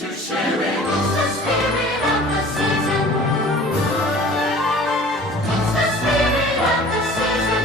to share it. It's the spirit of the season. It's the spirit of the season.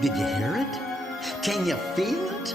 Did you hear it? Can you feel it?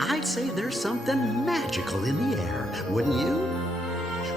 I'd say there's something magical in the air, wouldn't you?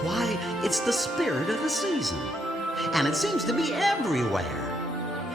Why, it's the spirit of the season. And it seems to be everywhere.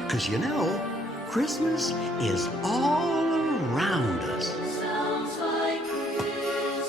'Cause you know, Christmas is all around us. Sounds like Christmas.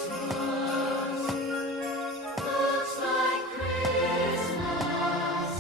Looks like Christmas.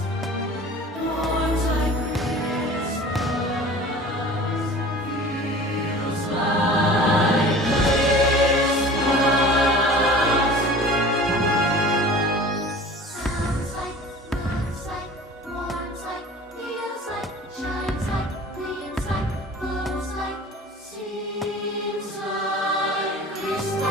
Warms like Christmas. Feels like Christmas. Sounds like, looks like, warms like, feels like, shines like, gleams like, glows like, seems like Christmas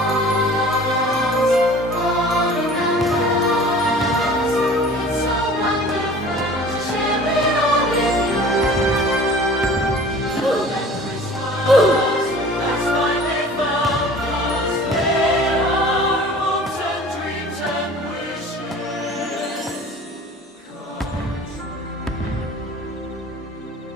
all around us. It's so wonderful to share it all with you. Ooh, that Christmas, that's why they found us. There are hopes and dreams and wishes come true.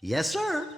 Yes, sir.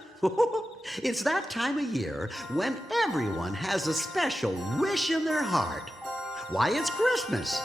It's that time of year when everyone has a special wish in their heart. Why, it's Christmas,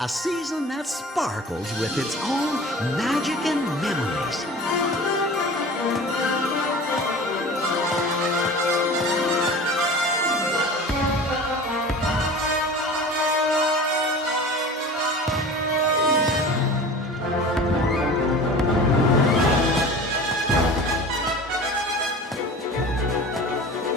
a season that sparkles with its own magic and memories.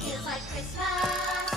Feels like Christmas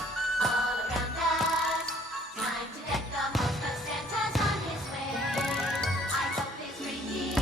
all around us. Time to deck the halls 'cause Santa's on his way. I hope his reindeer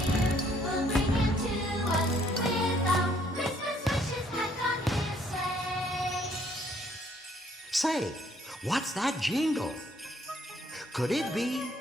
will bring him to us with our Christmas wishes packed on his sleigh. Say, what's that jingle? Could it be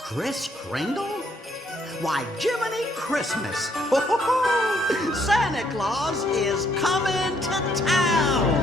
Kris Kringle? Why, Jiminy Christmas! Santa Claus is coming to town!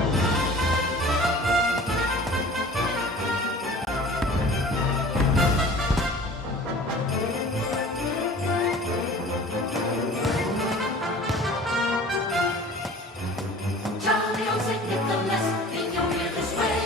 Jolly old Saint Nicholas, think you'll hear this way.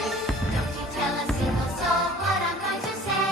Don't you tell a single soul what I'm going to say.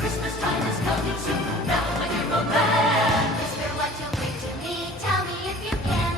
Christmas time is coming soon. Now, my dear old man, whisper what you'll bring to me. Tell me if you can.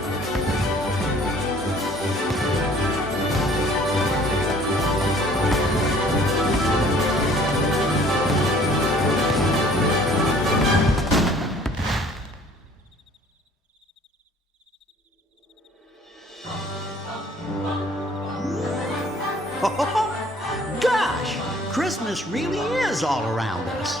Gosh, Christmas really is all around us.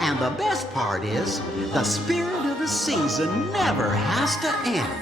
And the best part is, the spirit of the season never has to end.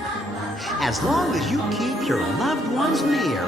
As long as you keep your loved ones near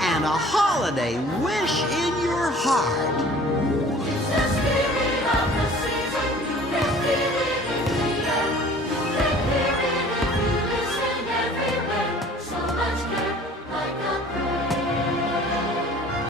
and a holiday wish in your heart.